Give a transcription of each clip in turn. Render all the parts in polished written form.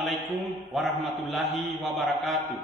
Assalamualaikum warahmatullahi wabarakatuh.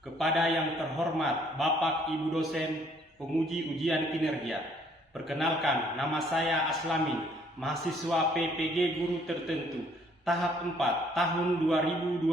Kepada yang terhormat Bapak Ibu dosen penguji ujian kinerja, perkenalkan, nama saya Aslamin, mahasiswa PPG Guru Tertentu tahap 4 tahun 2025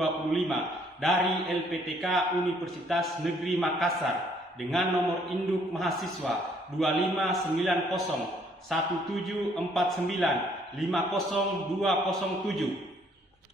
dari LPTK Universitas Negeri Makassar dengan nomor induk mahasiswa 2591749500207.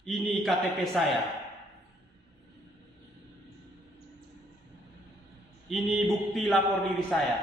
Ini KTP saya. Ini bukti lapor diri saya.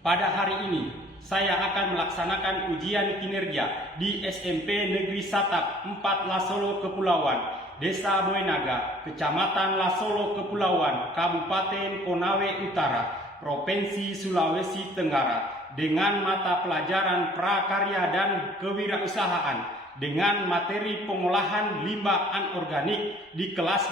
Pada hari ini, saya akan melaksanakan ujian kinerja di SMP Negeri Satap 4 Lasolo Kepulauan, Desa Boenaga, Kecamatan Lasolo Kepulauan, Kabupaten Konawe Utara, Provinsi Sulawesi Tenggara, dengan mata pelajaran prakarya dan kewirausahaan dengan materi pengolahan limbah anorganik di kelas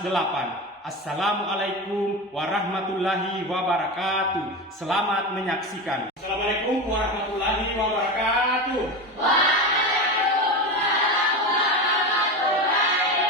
8. Assalamualaikum warahmatullahi wabarakatuh. Selamat menyaksikan. Assalamualaikum warahmatullahi wabarakatuh. Waalaikumsalam warahmatullahi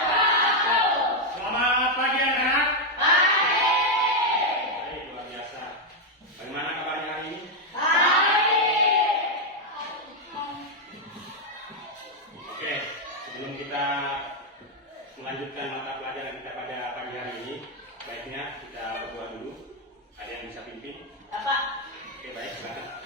wabarakatuh. Selamat pagi anak-anak. Baik. Luar biasa. Bagaimana kabarnya hari ini? Oke, sebelum kita melanjutkan mata pelajaran kita pada pagi hari ini, baiknya kita berdoa dulu. Ada yang bisa pimpin? Bapak. Oke, baik, silakan.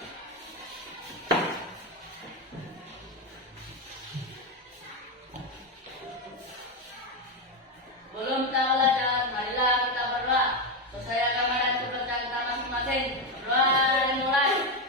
Belum kita belajar, marilah kita berdoa. Selesai agama dan kepercayaan kita masing-masing. Berdoa dimulai.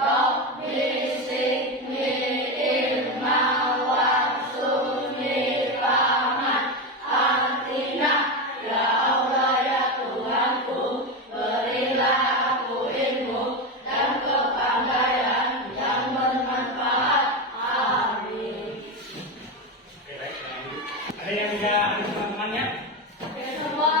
Ada yang tidak ada teman-temannya? Semua.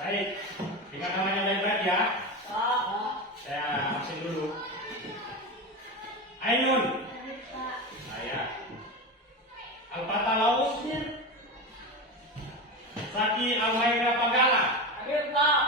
Baik, ingat namanya baik-baik ya. Saya absen dulu. Ainun. Saya. Alpata Laus. Saki Almaira Pagala. Hadir, Pak.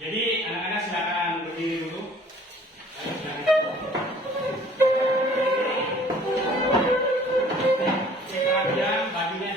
Jadi anak-anak silakan berdiri dulu. Ayo, silakan. Yang bajunya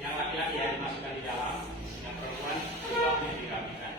yang laki-laki ya dimasukkan di dalam, yang perempuan bajunya dirapikan.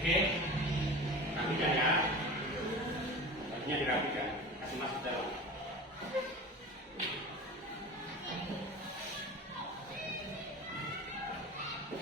Oke, rapikan ya, bajunya dirapikan, kasih masuk dalam.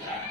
Nah.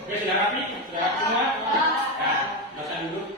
Oke, sudah rapi semua. Nah, dosa dulu.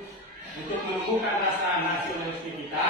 Untuk menumbuhkan rasa nasionalisme kita,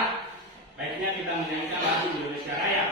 baiknya kita menyanyikan lagu Indonesia Raya.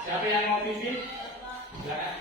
Siapa yang mau pimpin? Silakan.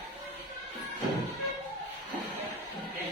Oke,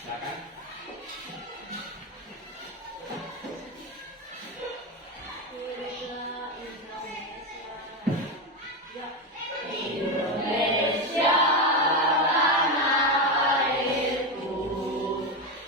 silakan. Indonesia tanah airku,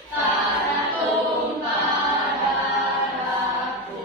tanah tumpah darahku.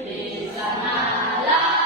Di sanalah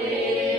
dari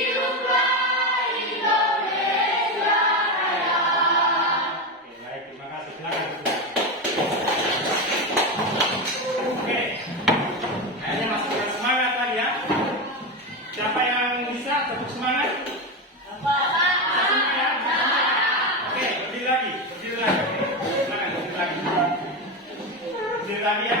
lagi ya.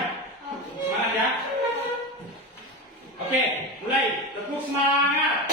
Semangat ya. Oke, mulai. Tepuk semangat.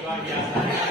Luar biasa ya.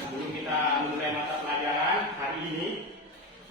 Sebelum kita mulai mata pelajaran hari ini,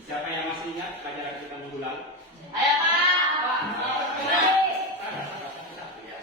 siapa yang masih ingat pelajaran kita minggu lalu? Ayo Pak.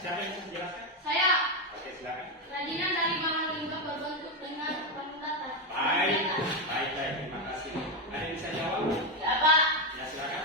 Siapa yang bisa jelaskan? Saya. Oke, silakan. Kerajinan dari bahan limbah berbentuk dengan pengangkatan. Baik, terima kasih. Ada yang bisa jawab? Ya Pak. Ya, silakan.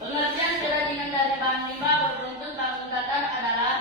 Pengertian kerajinan dari bahan limbah berbentuk pengangkatan adalah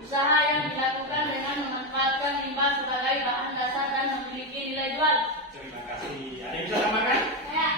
usaha yang dilakukan dengan memanfaatkan limbah sebagai bahan dasar dan memiliki nilai jual. Terima kasih. Ada yang bisa tambahkan? Saya.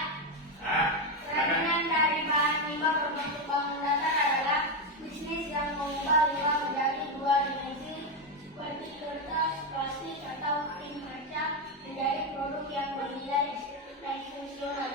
Silakan. Kerajinan dari bahan limbah berbentuk bangun datar adalah bisnis yang mengubah limbah menjadi dua dimensi seperti kertas, plastik, atau kain kaca menjadi produk yang bernilai dan fungsional.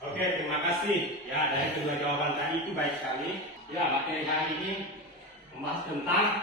Oke, terima kasih. Ya, dari kedua jawaban tadi itu baik sekali. Ya, materi hari ini membahas tentang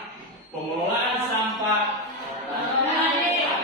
pengelolaan sampah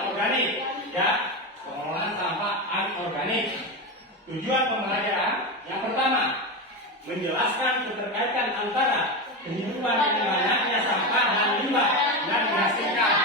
organik. Ya, pengelolaan sampah anorganik. Tujuan pembelajaran yang pertama, menjelaskan keterkaitan antara kehidupan dengan banyaknya sampah dan limbah yang dihasilkan.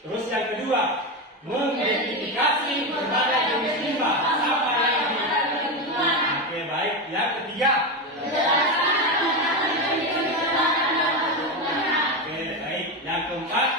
Terus yang kedua, mengidentifikasi berbagai jenis limbah sampah yang dihasilkan. Oke, baik. Yang ketiga, oke, baik. Yang keempat,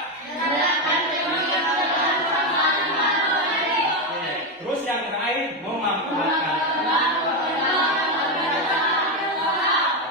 oke. Terus yang terakhir, memanfaatkan.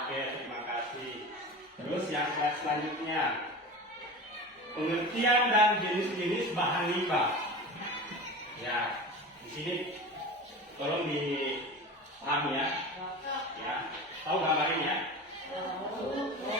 Oke, terima kasih. Terus yang selanjutnya, pengertian dan jenis-jenis bahan limbah. Ya, di sini tolong dipahami ya. Ya, tahu gambar ini ya?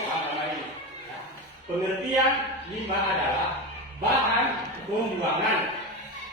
Tahu gambar ini. Ya. Pengertian limbah adalah bahan pembuangan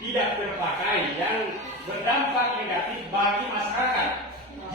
tidak terpakai yang berdampak negatif bagi masyarakat.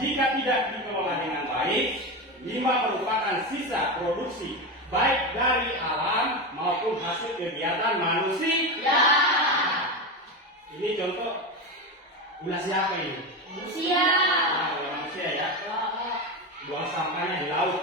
Jika tidak dikelola dengan baik, limbah merupakan sisa produksi baik dari alam maupun hasil kegiatan manusia. Ini contoh ulah siapa ini? Manusia. Nah, ulah manusia ya. Buang sampahnya di laut,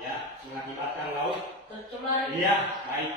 ya, mengakibatkan laut. Tercemar. Iya, baik.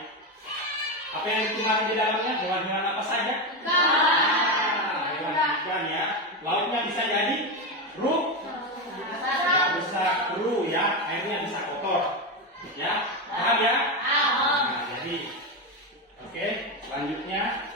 Apa yang dicemari di dalamnya? Hewan-hewan apa saja? Hewan ikan ya. Lautnya bisa jadi rusak, bisa kru ya, airnya bisa kotor. Ya, paham ya? Nah, jadi, oke, selanjutnya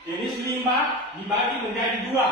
jenis limbah dibagi menjadi dua.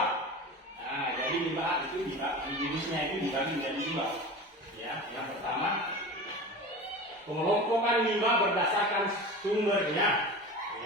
Nah, jadi limbah itu jenisnya itu dibagi menjadi dua. Ya, yang pertama pengelompokan limbah berdasarkan sumbernya.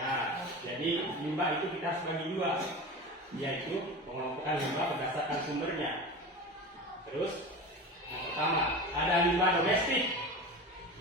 Ya, jadi limbah itu kita harus bagi dua, yaitu pengelompokan limbah berdasarkan sumbernya. Terus yang pertama ada limbah domestik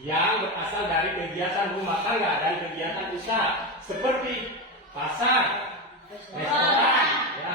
yang berasal dari kegiatan rumah tangga dan kegiatan usaha seperti pasar, restoran, ya,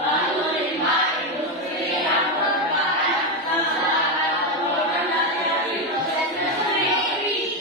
Lalu limbah industri yang merupakan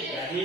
jadi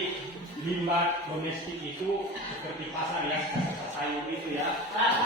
limbah domestik itu seperti pasar ya, sisa sayur itu ya,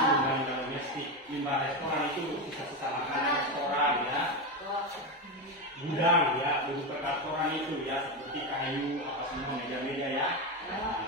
limbah domestik. Limbah restoran itu sisa-sisa makanan restoran ya, gudang ya, bulu perkantoran itu ya, seperti kayu apa semua meja-meja ya.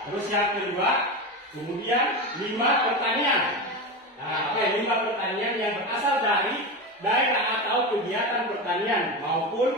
Terus yang kedua, kemudian limbah pertanian. Nah, limbah pertanian yang berasal dari daerah atau kegiatan pertanian maupun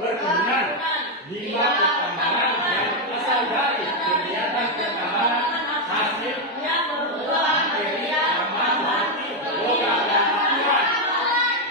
perkebunan. Limbah pertambangan yang berasal dari kegiatan pertambangan hasil materi tambang seperti logam dan batuan.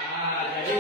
Nah, jadi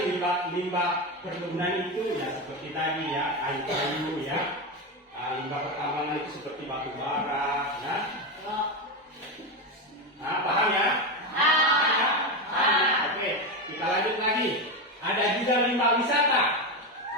limbah perkebunan itu ya seperti tadi ya, kayu-kayu ya. Limbah pertambangan itu seperti batu bara ya. Nah, paham ya? Oke, kita lanjut lagi. Ada juga limbah wisata.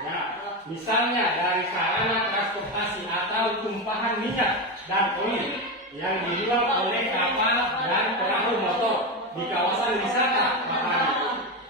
Ya, misalnya dari sarana transportasi atau tumpahan minyak dan oli yang dibuang oleh kapal dan perahu motor di kawasan wisata.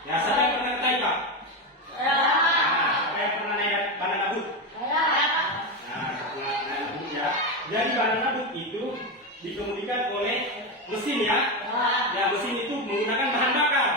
Ya, saya pernah naik Pak. Saya pernah naik Bandara Abut. dikemudikan oleh mesin ya. Ya, mesin itu menggunakan bahan bakar.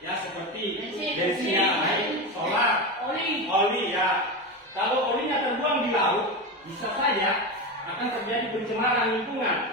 Ya, seperti bensin, air, solar, oli ya. Kalau olinya terbuang di laut, bisa saja akan terjadi pencemaran lingkungan.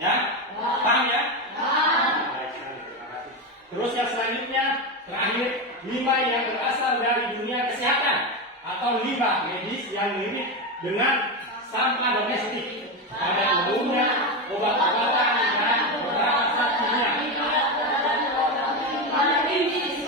Ya, paham ya? Baik sekali, terima kasih. Terus yang selanjutnya, terakhir, limbah yang berasal dari dunia kesehatan atau limbah medis yang mirip dengan sampah domestik, pada umumnya obat-obatan dan beberapa zat kimia.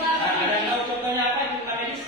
Nah, ada yang tahu contohnya apa itu limbah medis?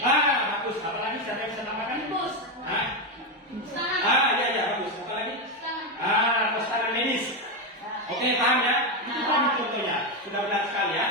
Bagus. Apalagi siapa yang bisa tambahkan? Ya, bagus. Apa lagi? Kos tangan medis. Oke, paham ya? Itu tadi contohnya. Sudah benar sekali ya.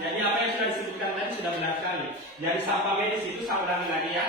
Jadi apa yang sudah disebutkan tadi sudah benar sekali. Jadi sampah medis itu saya ulangi lagi ya.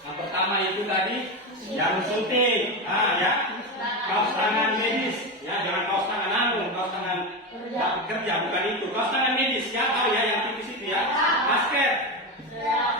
Yang pertama itu tadi jarum suntik, ya. Kaos tangan medis, ya. Jangan kaos tangan kaos tangan kerja bukan itu. Kaos tangan medis ya, tahu ya yang tipis itu ya. Masker.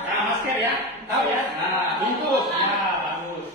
Nah, masker ya, tahu ya. Nah, bungkus. Ya, bagus.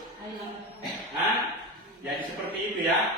Jadi seperti itu ya.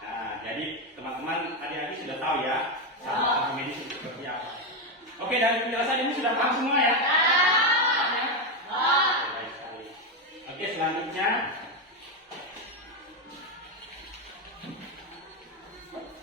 Nah, jadi teman-teman adik-adik sudah tahu ya sampah medis itu seperti apa. Oke, dari penjelasan ini sudah paham semua ya? Baik sekali. Oke, selanjutnya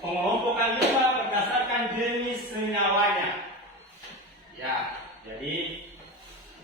pengelompokan limbah berdasarkan jenis senyawanya. Ya, jadi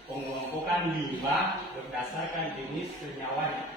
pengelompokan limbah berdasarkan jenis senyawanya.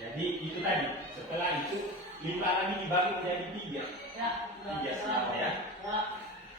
Jadi itu tadi, setelah itu limbah lagi dibagi menjadi tiga senyawa ya.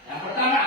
Yang pertama,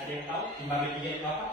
ada yang tahu limbah B3 itu apa?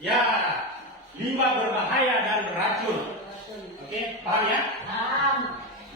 Ya, limbah berbahaya dan beracun. Oke, paham ya?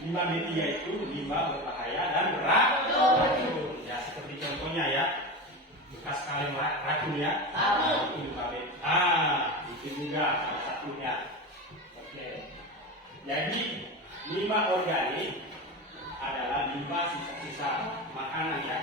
Limbah B3 itu limbah berbahaya dan beracun. Ya, seperti contohnya ya. Bekas kaleng racun ya. Itu limbah B. Itu juga salah satunya. Oke. Jadi limbah organik adalah limbah sisa-sisa makanan ya.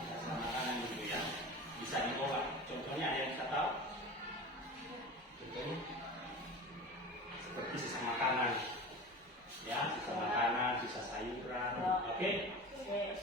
Sisa makanan itu ya. Bisa diolah. Contohnya ada yang kita tahu. Contohnya seperti sisa makanan. Ya, sisa makanan, sisa sayuran. Oke.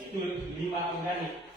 Itu limbah organik.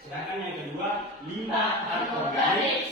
Sedangkan yang kedua, limbah anorganik.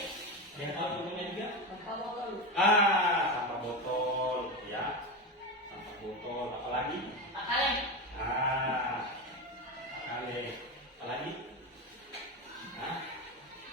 Ada yang tahu contohnya juga? Sampah botol, ya. Sampah botol, apa lagi? Kaleng. Apalagi?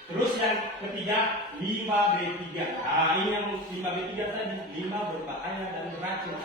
Terus yang ketiga, limbah B3. Ini yang limbah B3 tadi, limbah berbahaya dan beracun.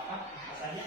Apa rasanya?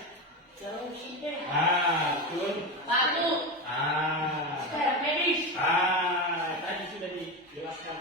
Jarum suntik. Betul. Batu. Sekarang medis. Tadi sudah dijelaskan.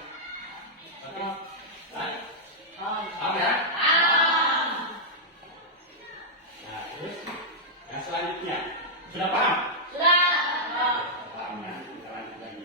Oke. Paham ya? Nah, terus yang selanjutnya sudah paham? Sudah. Paham ya? Kita lanjut lagi.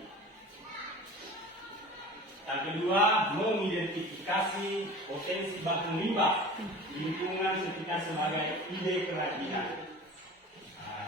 Yang kedua, mengidentifikasi potensi bahan limbah lingkungan sekitar sebagai ide kerajinan.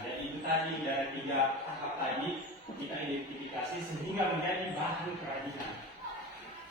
Jadi itu tadi dari 3 tahap tadi kita identifikasi sehingga menjadi bahan kerajinan.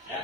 Ya,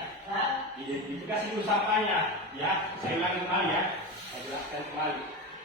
identifikasi dulu sampahnya. Ya, saya ulangi kembali ya. Saya jelaskan kembali.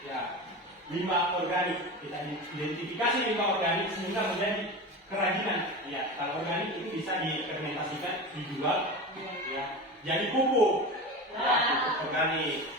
Ya, limbah organik kita identifikasi limbah organik sehingga menjadi kerajinan. Ya, kalau organik itu bisa difermentasikan, dijual. Ya, jadi pupuk. Pupuk organik.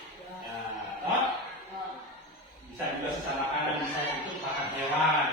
Bisa juga sisa makanan, bisa itu pakan hewan.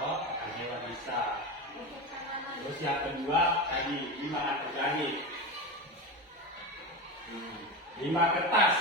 Pakan hewan bisa. Terus yang kedua tadi limbah organik, limbah kertas.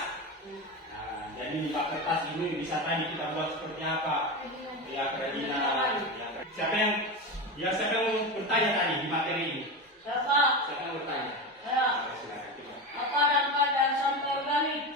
Jadi limbah kertas ini bisa tadi kita buat seperti apa? Ya, kerajinan. Siapa yang bertanya tadi di materi ini? Siapa yang bertanya? Apa dampak dari sampah organik?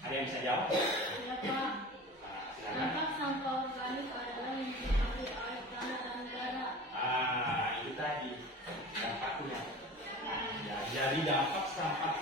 Ada yang bisa jawab? Dampak sampah organik adalah mencemari air tanah dan udara. Itu tadi dampaknya. Ya, jadi dampak sampah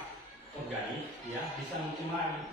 organik ya bisa mencemari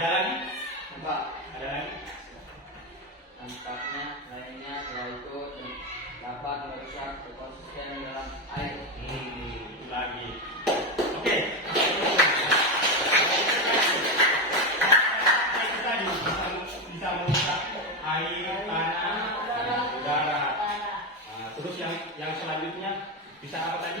bisa apa tadi?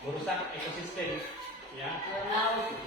Merusak ekosistem, ya.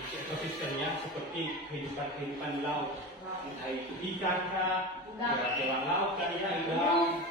Ekosistemnya seperti kehidupan di laut, entah itu ikan kah, hewan laut kan ya, udang.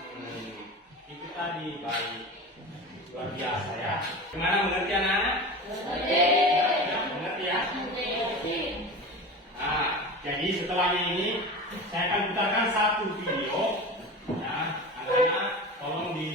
Itu tadi baik, luar biasa ya. Gimana mengerti anak-anak? Mengerti ya? Nah, jadi setelahnya ini saya akan putarkan satu video. Ya, anak-anak tolong di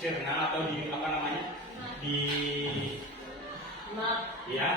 cerna atau di apa namanya?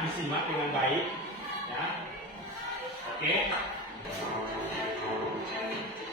Disimak dengan baik. Ya. Oke.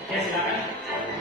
Oke, silakan.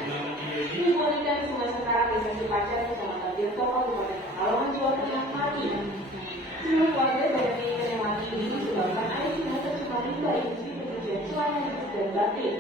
Menonton video ini. Ini wanita di Sungai Sekarang Desa Cipacar, Kecamatan Tirto, Kabupaten Pekalongan, Jawa Tengah mati. Seluruh warga banyak yang mati ini disebabkan air sungai tercemar limbah industri pencucian celana dan batik.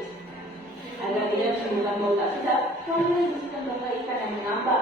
Agar tidak menimbulkan bau tak sedap, warga membersihkan bangkai ikan yang menambah.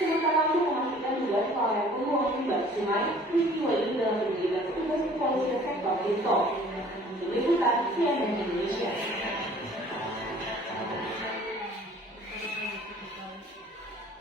Sementara untuk memastikan dugaan kelalaian pembuangan limbah sungai, peristiwa ini dalam penyelidikan petugas kepolisian sektor Tirto. Tim Liputan CNN Indonesia.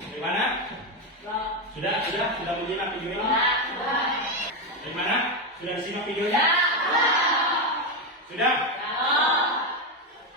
Bagaimana? Sudah menyimak videonya? Bagaimana? Sudah disimak videonya? Sudah?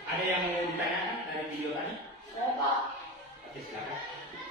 Ada yang mau ditanyakan dari video tadi? Bapak, Oke, silakan.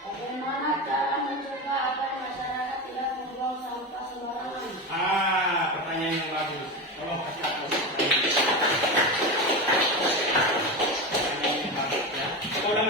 bagaimana cara mencegah agar masyarakat tidak membuang sampah sembarangan? Pertanyaan yang bagus. Tolong kasih tahu. Pertanyaan yang bagus ya. Ulang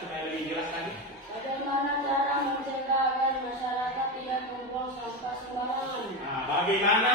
supaya lebih jelas lagi. Bagaimana cara mencegah agar masyarakat tidak membuang sampah sembarangan? Bagaimana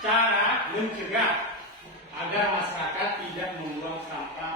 cara mencegah agar masyarakat tidak membuang sampah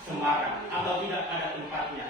sembarang atau tidak pada tempatnya?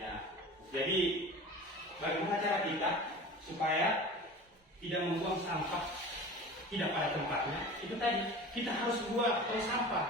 Ya. Jadi bagaimana cara kita supaya tidak membuang sampah tidak pada tempatnya? Itu tadi kita harus buat tong sampah.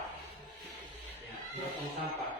Ya, buat tong sampah.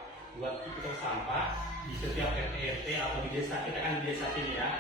Buat tong sampah di setiap RT atau di desa. Kita kan di desa sini ya.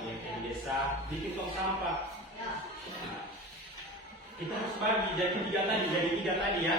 Di desa bikin tong sampah. Nah, kita harus bagi jadi tiga tadi ya.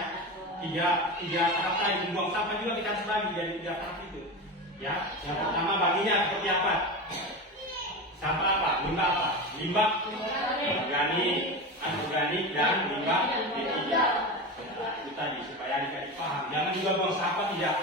Tiga tahap tadi membuang sampah juga kita harus bagi jadi 3 tahap itu. Ya, yang pertama baginya seperti apa? Sampah apa? Limbah apa? Limbah organik, anorganik dan limbah B3. Itu tadi supaya adik-adik paham. Jangan juga buang sampah tidak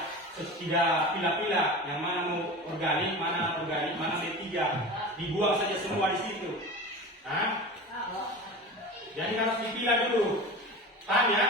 pilah-pilah. Yang mana mau organik, mana B3. Dibuang saja semua di situ. Hah? Jadi harus dipilah dulu. Paham ya?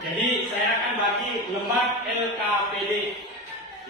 Jadi saya akan bagi lembar LKPD.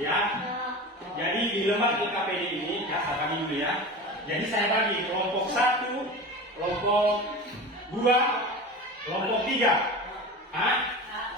Ya. Jadi di lembar LKPD ini, ya saya bagi dulu ya. Jadi saya bagi kelompok 1, kelompok 2, kelompok 3. Hah?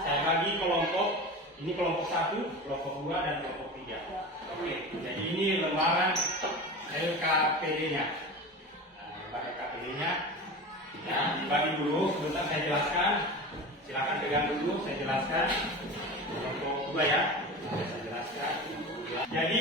Saya bagi kelompok, ini kelompok 1, kelompok 2, dan kelompok 3. Oke, jadi ini lembaran LKPD-nya. Lembar LKPD-nya. Ya, dibagi dulu, sebentar saya jelaskan. Silakan pegang dulu, saya jelaskan. Kelompok 2 ya. Saya jelaskan. Jadi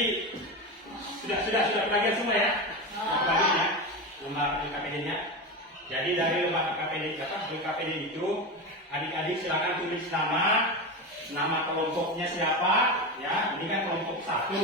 sudah bagian semua ya. Bagiannya, lembar LKPD-nya. Jadi dari lembar LKPD itu, adik-adik silakan tulis nama kelompoknya siapa, ya. Ini kan kelompok 1.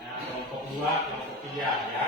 Nah, kelompok 2, kelompok 3 ya.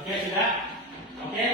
Oke, sudah? Oke,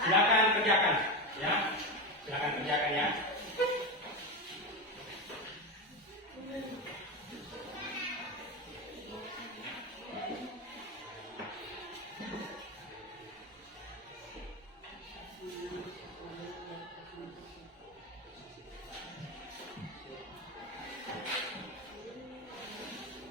silakan kerjakan, ya. Silakan kerjakan ya.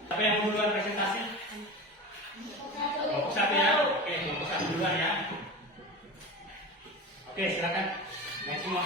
Siapa yang duluan presentasi? Kelompok 1 ya. Oke, kelompok 1 duluan ya. Oke, silakan. Naik semua.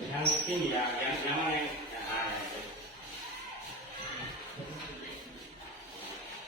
Yang tinggi ya, yang mana yang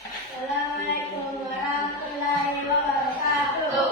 Assalamualaikum warahmatullahi wabarakatuh.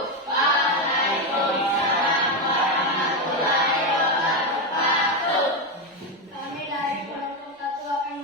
Kami dari kelompok 1 akan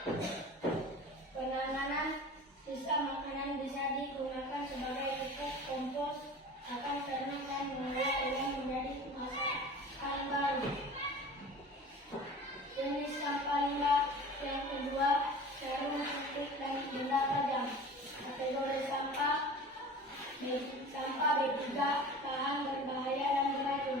sampah B3 bahan berbahaya dan beracun.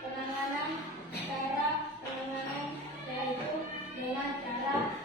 Penanganan cara penanganan yaitu dengan cara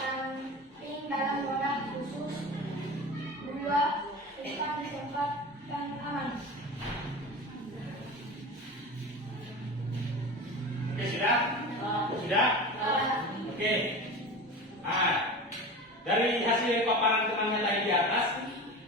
tamping dalam wadah khusus. 2. Simpan di tempat yang aman. Oke, sudah? Sudah? Oke. Dari hasil paparan temannya tadi di atas,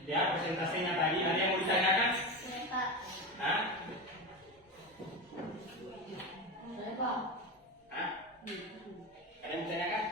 ya presentasinya tadi, ada yang mau ditanyakan? Hah? Hah? Ada yang ditanyakan?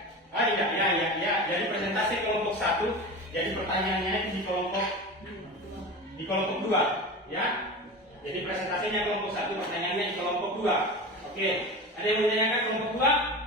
Ya. Jadi presentasi kelompok 1, jadi pertanyaannya di kelompok 2, ya. Jadi presentasinya kelompok 1, pertanyaannya di kelompok 2. Oke. Ada yang mau ditanyakan kelompok 2?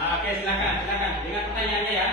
Oke, silakan. Dengan pertanyaannya ya.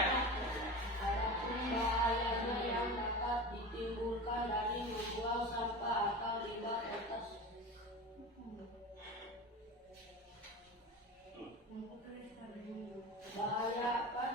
Adapun bahayanya yang dapat ditimbulkan dari membuang sampah atau limbah kertas. Bahaya apa?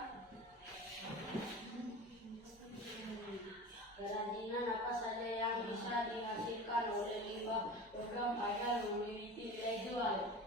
Kerajinan apa saja yang bisa dihasilkan oleh limbah logam agar memiliki nilai jual.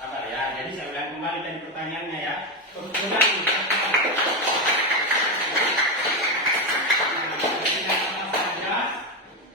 Sabar ya. Jadi saya ulang kembali tadi pertanyaannya ya. Apa saja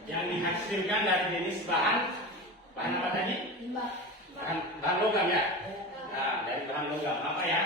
yang dihasilkan dari jenis bahan apa tadi? Bahan logam ya. Nah, dari bahan logam apa ya?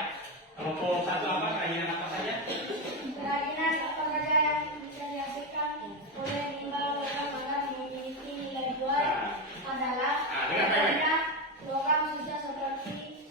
Kelompok 1 apa? Kerajinan apa saja? Kerajinan apa saja yang bisa dihasilkan oleh limbah logam agar memiliki nilai jual adalah logam sisa seperti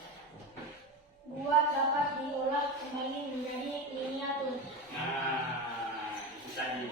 buat dapat diolah kembali menjadi miniatur. Nah, itu tadi.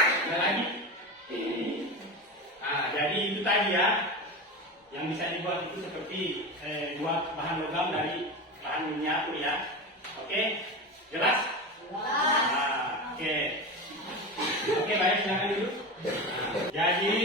Ada lagi? Jadi itu tadi ya. Yang bisa dibuat itu seperti buat bahan logam dari bahan miniatur ya. Oke? Jelas? Oke. Oke, baik, silakan dulu. Jadi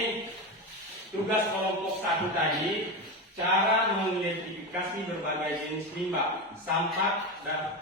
tugas kelompok 1 tadi, cara mengidentifikasi berbagai jenis limbah sampah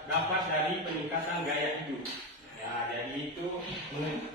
dapat dari peningkatan gaya hidup. Ya, jadi itu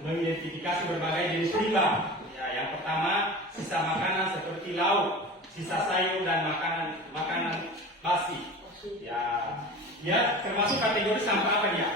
mengidentifikasi berbagai jenis limbah. Ya, yang pertama sisa makanan seperti lauk, sisa sayur dan makanan basi. Ya, termasuk kategori sampah apa dia?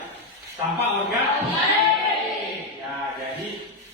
Sampah organik. Ya, jadi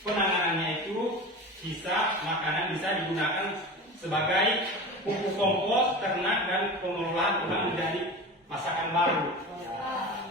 penanganannya itu sisa makanan bisa digunakan sebagai pupuk kompos ternak dan pengolahan ulang menjadi masakan baru.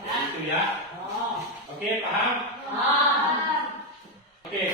Ya, itu ya. Oke, paham? Oke,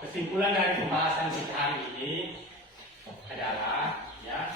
kesimpulan dari pembahasan kita hari ini adalah ya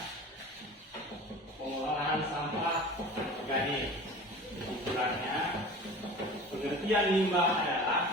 pengolahan sampah organik. Kesimpulannya, pengertian limbah adalah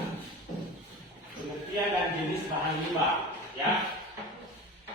pengertian dan jenis bahan limbah, ya.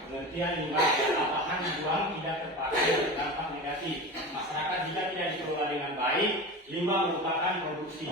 Pengertian limbah adalah bahan buang tidak terpakai berdampak negatif. Masyarakat jika tidak dikelola dengan baik, limbah merupakan produksi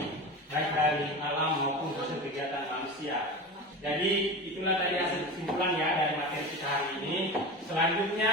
baik dari alam maupun hasil kegiatan manusia. Jadi itulah tadi hasil kesimpulan ya dari materi kita hari ini. Selanjutnya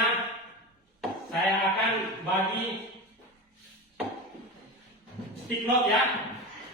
saya akan bagi stick note ya.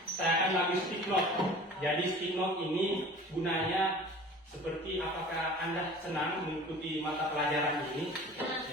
Saya akan bagi stick note. Jadi stick note ini gunanya seperti apakah Anda senang mengikuti mata pelajaran ini?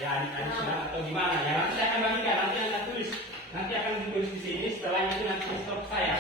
Ya, adik-adik senang atau gimana? Ya, nanti saya akan bagikan, nanti Anda tulis. Nanti akan ditulis di sini, setelahnya itu nanti stop saya.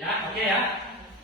Ya, oke ya.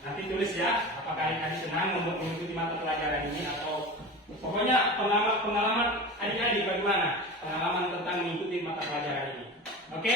Nanti tulis ya, apakah adik-adik senang mengikuti mata pelajaran ini atau pokoknya pengalaman adik-adik bagaimana? Pengalaman tentang mengikuti mata pelajaran ini. Oke?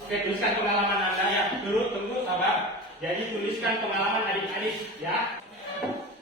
Oke, tuliskan pengalaman Anda ya. Tunggu, sabar. Jadi tuliskan pengalaman adik-adik ya.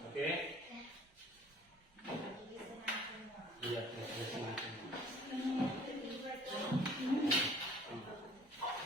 Oke. Iya,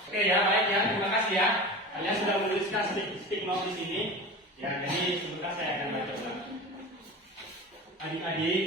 oke ya, baik ya. Terima kasih ya. Kalian sudah menuliskan stick note di sini. Ya, jadi sebentar saya akan baca ulang. Adik-adik,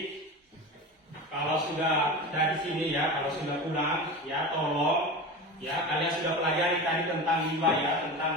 kalau sudah dari sini ya, kalau sudah pulang ya, tolong ya, kalian sudah pelajari tadi tentang limbah ya, tentang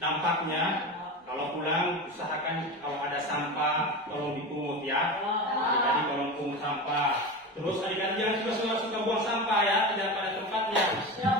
dampaknya. Kalau pulang usahakan kalau ada sampah tolong dipungut ya. Jadi tolong pungut sampah. Terus adik-adik jangan suka buang sampah ya, tidak pada tempatnya.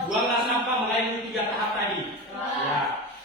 Buanglah sampah melalui 3 tahap tadi. Ya,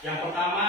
yang pertama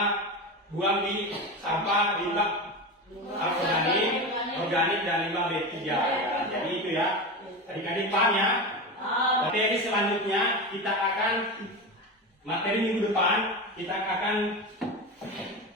buang di sampah limbah organik dan limbah B3. Ya, jadi itu ya, adik-adik paham ya. Materi selanjutnya materi minggu depan kita akan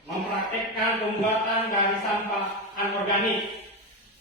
mempraktekkan pembuatan dari sampah anorganik.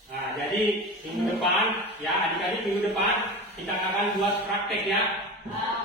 Nah, jadi minggu depan ya adik-adik minggu depan kita akan buat praktek ya.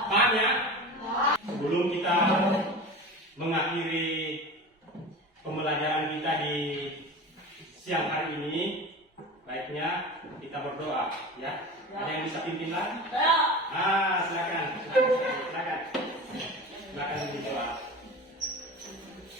Paham ya? Sebelum kita mengakhiri pembelajaran kita di siang hari ini, baiknya kita berdoa ya. Ada yang bisa pimpin lagi? Silakan. Silakan berdoa.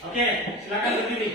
Oke, silakan berdiri.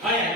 Oh ya.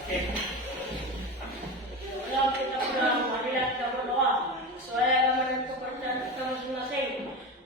Oke. Ayo kita pulang, marilah kita berdoa. Sesuai agama dan kepercayaan kita masing-masing.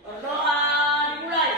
Berdoa dimulai.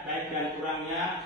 Baik dan kurangnya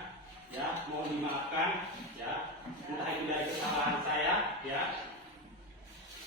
ya mohon dimaafkan ya, entah itu dari kesalahan saya ya.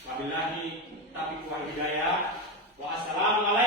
Wabillahi taufiq wal hidayah. Wassalamualaikum